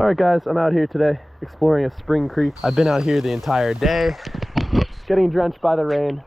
All right guys, I'm out here today exploring a spring creek. I've been out here the entire day, getting drenched by the rain,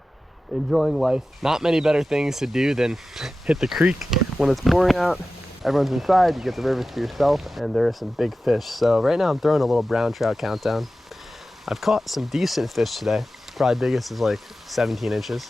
enjoying life. Not many better things to do than hit the creek when it's pouring out. Everyone's inside, you get the river to yourself, and there are some big fish. So right now I'm throwing a little brown trout countdown. I've caught some decent fish today. Probably biggest is like 17 inches.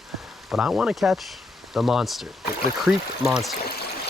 But I want to catch the monster, the creek monster.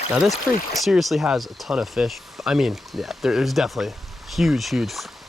Now this creek seriously has a ton of fish. I mean, yeah, there's definitely huge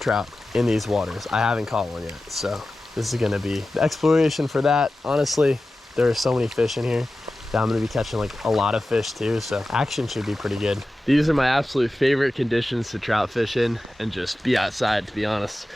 trout in these waters. I haven't caught one yet, so this is gonna be the exploration for that. Honestly, there are so many fish in here that I'm gonna be catching like a lot of fish too, so action should be pretty good. These are my absolute favorite conditions to trout fish in and just be outside, to be honest.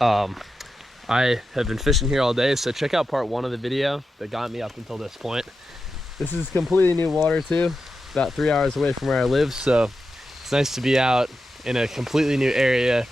I have been fishing here all day, so check out part 1 of the video that got me up until this point. This is completely new water too, about 3 hours away from where I live, so it's nice to be out in a completely new area.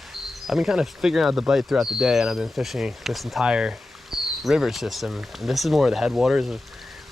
I've been kind of figuring out the bite throughout the day, and I've been fishing this entire river system, and this is more of the headwaters of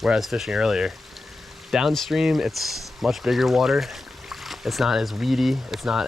where I was fishing earlier. Downstream, it's much bigger water. It's not as weedy. It's not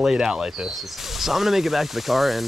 laid out like this. So I'm gonna make it back to the car and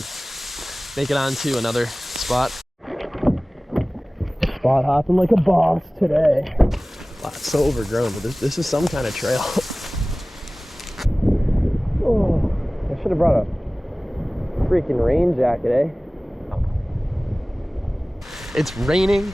make it on to another spot. Spot hopping like a boss today. Wow, it's so overgrown, but this is some kind of trail. Oh, I should have brought a freaking rain jacket, eh? It's raining,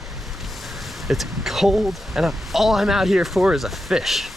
it's cold, and all I'm out here for is a fish.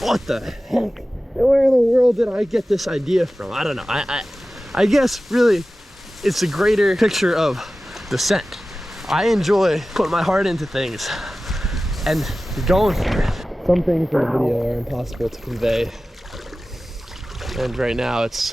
What the heck? Where in the world did I get this idea from? I don't know. I guess really it's a greater picture of the scent. I enjoy putting my heart into things and going for it. Some things in a video are impossible to convey. And right now it's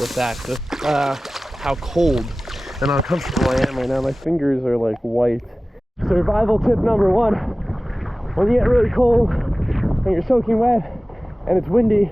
the fact that how cold and uncomfortable I am right now. My fingers are like white. Survival tip number 1, when you get really cold and you're soaking wet and it's windy,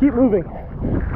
keep moving.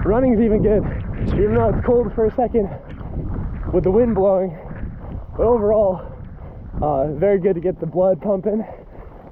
Running's even good, even though it's cold for a second with the wind blowing. But overall, very good to get the blood pumping,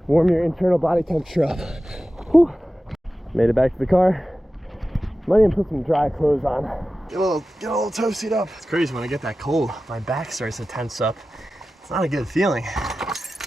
warm your internal body temperature up. Whew. Made it back to the car. Might even put some dry clothes on. Get a little toasted up. It's crazy when I get that cold, my back starts to tense up. It's not a good feeling.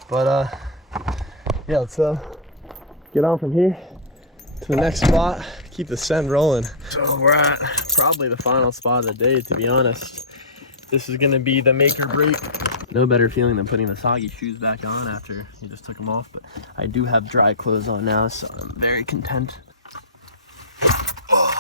But yeah, let's get on from here to the next spot. Keep the send rolling. So we're at probably the final spot of the day, to be honest. This is gonna be the make or break. No better feeling than putting the soggy shoes back on after you just took them off, but I do have dry clothes on now, so I'm very content. Oh,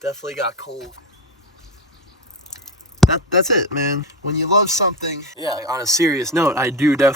definitely got cold. That's it, man. When you love something, yeah, on a serious note, I do go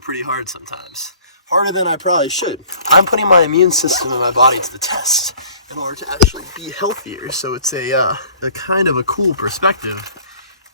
pretty hard sometimes. Harder than I probably should. I'm putting my immune system in my body to the test in order to actually be healthier, so it's a kind of a cool perspective.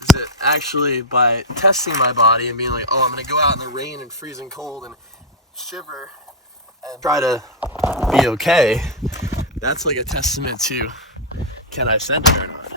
Is that actually by testing my body and being like, oh, I'm gonna go out in the rain and freezing cold and shiver and try to be okay, that's like a testament to, can I send it or not?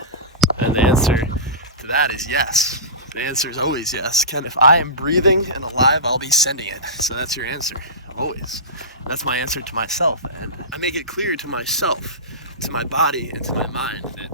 And the answer to that is yes. The answer is always yes. If I am breathing and alive, I'll be sending it. So that's your answer, always. That's my answer to myself, and I make it clear to myself, to my body, and to my mind that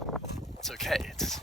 it's okay. It's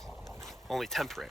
only temporary.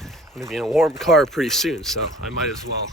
I'm gonna be in a warm car pretty soon, so I might as well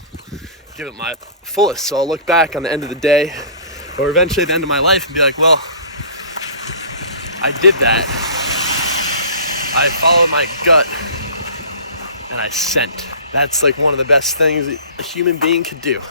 give it my fullest. So I'll look back on the end of the day, or eventually the end of my life, and be like, well, I did that. I followed my gut, and I sent. That's like one of the best things that a human being could do.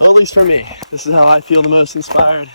Well, at least for me. This is how I feel the most inspired.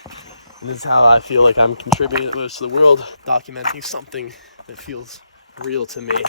And this is how I feel like I'm contributing the most to the world, documenting something that feels real to me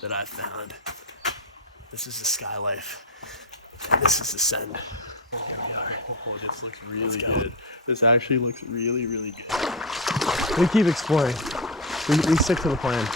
that I found. This is the sky life. And this is the send. Here we are. Oh, this looks really good. This actually looks really good. We keep exploring. We stick to the plan.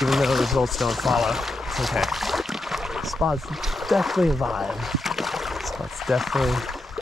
Even though the results don't follow. It's okay. This spot's definitely a vibe. This spot's definitely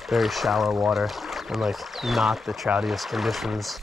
very shallow water and like not the troutiest conditions.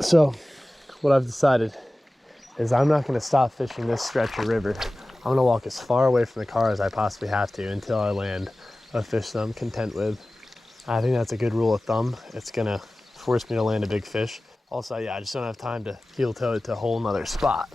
So what I've decided is I'm not going to stop fishing this stretch of river. I'm going to walk as far away from the car as I possibly have to until I land a fish that I'm content with. I think that's a good rule of thumb. It's gonna force me to land a big fish. Also, yeah, I just don't have time to heel toe it to a whole nother spot.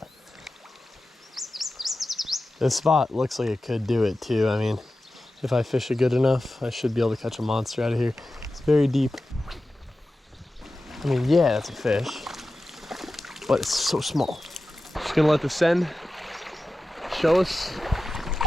This spot looks like it could do it too. I mean, if I fish it good enough, I should be able to catch a monster out of here. It's very deep. I mean, yeah, that's a fish, but it's so small. Just gonna let the send show us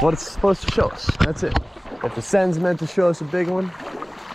what it's supposed to show us. That's it. If the send's meant to show us a big one,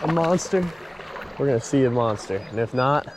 a monster, we're gonna see a monster. And if not,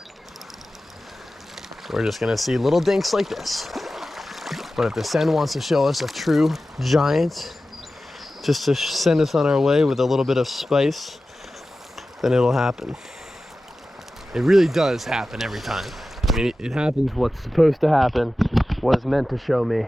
we're just gonna see little dinks like this. But if the send wants to show us a true giant, just to send us on our way with a little bit of spice, then it'll happen. It really does happen every time. I mean, it happens what's supposed to happen, what is meant to show me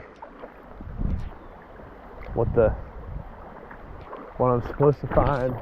what I'm supposed to find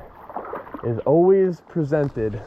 is always presented,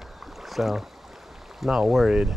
so I'm not worried.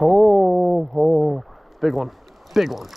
Oh, big one, big one.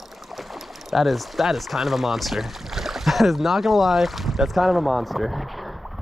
That is kind of a monster. That is not gonna lie, that's kind of a monster.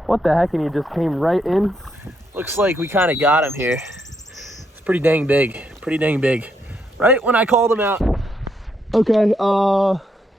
What the heck, and he just came right in? Looks like we kind of got him here. It's pretty dang big, pretty dang big. Right when I called him out. Okay,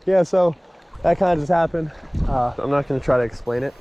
yeah, so that kind of just happened. I'm not gonna try to explain it.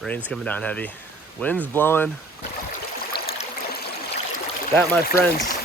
Rain's coming down heavy. Wind's blowing. That, my friends,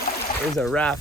is a wrap.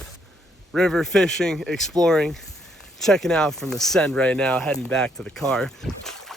River fishing, exploring, checking out from the send right now, heading back to the car.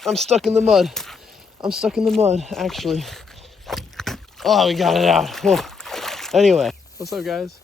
I'm stuck in the mud. I'm stuck in the mud, actually. Oh, we got it out. Whoa. Anyway, what's up, guys?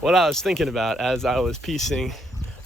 What I was thinking about as I was piecing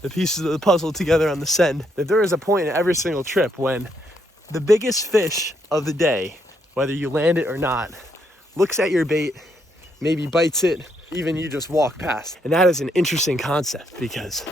the pieces of the puzzle together on the send, that there is a point in every single trip when the biggest fish of the day, whether you land it or not, looks at your bait, maybe bites it, even you just walk past. And that is an interesting concept, because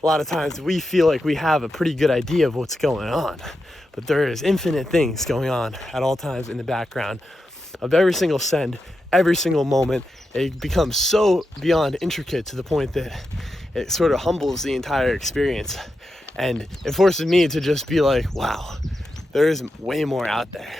a lot of times we feel like we have a pretty good idea of what's going on, but there is infinite things going on at all times in the background of every single send, every single moment. It becomes so beyond intricate to the point that it sort of humbles the entire experience. And it forces me to just be like, wow, there is way more out there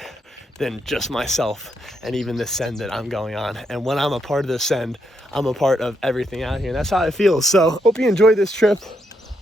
than just myself and even the send that I'm going on. And when I'm a part of the send, I'm a part of everything out here. And that's how I feel. So hope you enjoyed this trip.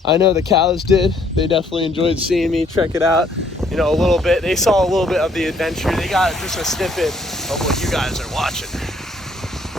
I know the cows did. They definitely enjoyed seeing me check it out, you know, a little bit. They saw a little bit of the adventure. They got just a snippet of what you guys are watching.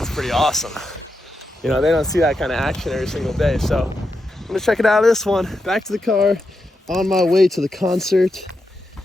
It's pretty awesome. You know, they don't see that kind of action every single day. So I'm gonna check it out of this one. Back to the car, on my way to the concert.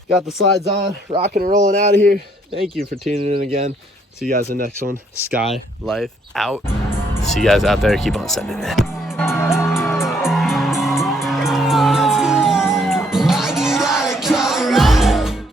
Got the slides on, rocking and rolling out of here. Thank you for tuning in again. See you guys in the next one. Sky Life out. See you guys out there. Keep on sending it.